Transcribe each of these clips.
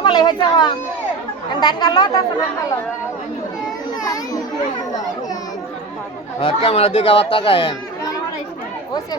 kepala aja wang. Dan kalau tak senang kalau. Kamera দিকে আবার তাকায়েন ওসে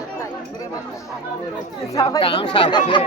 কাম সারছে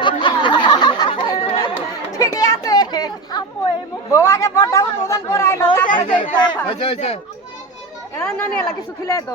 ঠিক আছে বউকে বড়াও তোদান করাইলো হয়েছে হয়েছে এরা না নিয়ে লাগে সুখিলে তো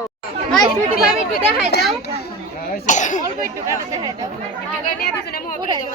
ভাই সুইটি ভাবি একটু দেখাই দাও অল্প একটু কাটে দেখাই দাও একটু নিয়ে দিছ না মোবাইলে যাবো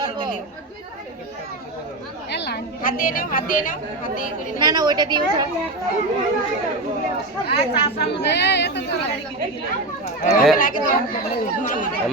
হাত দিয়ে নাও হাত দিয়ে নাও হাত দিয়ে করে না না ওইটা দিয়ে উঠা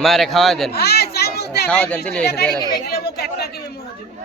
মারে খাওয়া দেন খাওয়া দেন দিলে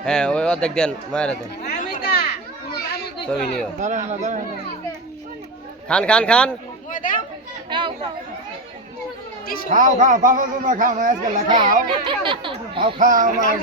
হ্যাঁ ওই অর্ধেক দেন মায়ের দেন ছবি নিও খান খান খান খাও খাও বাবা তোমরা খাও না আজকে খাও খাও খাও মাছ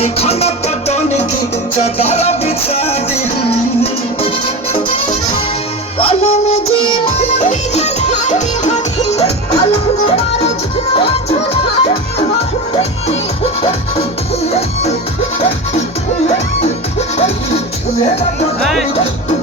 देखो ना पटोन की चदरा बिछा दी वालों में जीवन की जलाती होती वालों में मारो झुला झुला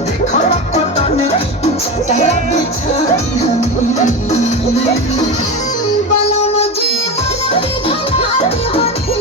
देखो ना पटोन की चदरा बिछा दी वालों में जीवन की जलाती होती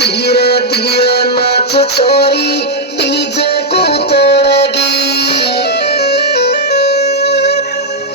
धीरे धीरे नाच छोरी डीजे को तोड़ेगी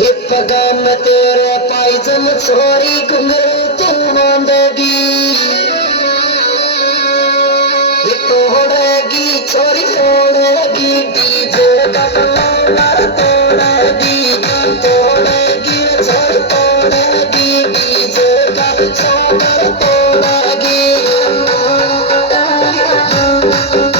ये पगाम तेरे पायजम छोरी घुंघरू तू बांधेगी ये तोड़ेगी छोरी तोड़ेगी डीजे का कलंदर तोड़ेगी तोड़ेगी छोरी तोड़ेगी डीजे का कलंदर तोड़ेगी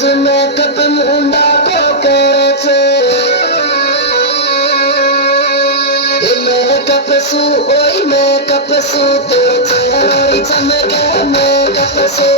रोज मेकअप मुंडा को करे मेकअप सू ओए मेकअप सू तेरे चेहरे चमके मेकअप सू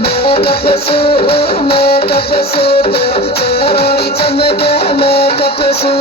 मेकअप सू तेरे चेहरे चमके मेकअप सू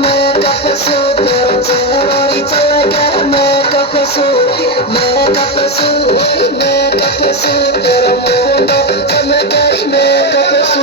मेकअप सू तेरे चेहरे चमके मेकअप सू तेरा मुंडा चमके मेकअप सू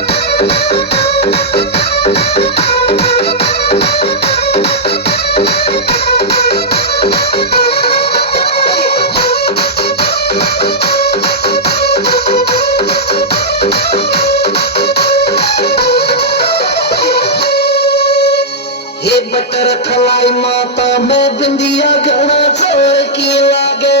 ये बटर थलाई माता में बिंदिया घना जोर की लागे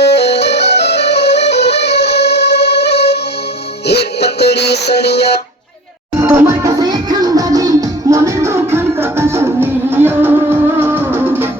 ये पतड़ी सनिया তোমার কাছে খান্দানি মনের দুখান কথা শুনিও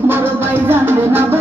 বড় ভাই জানবে না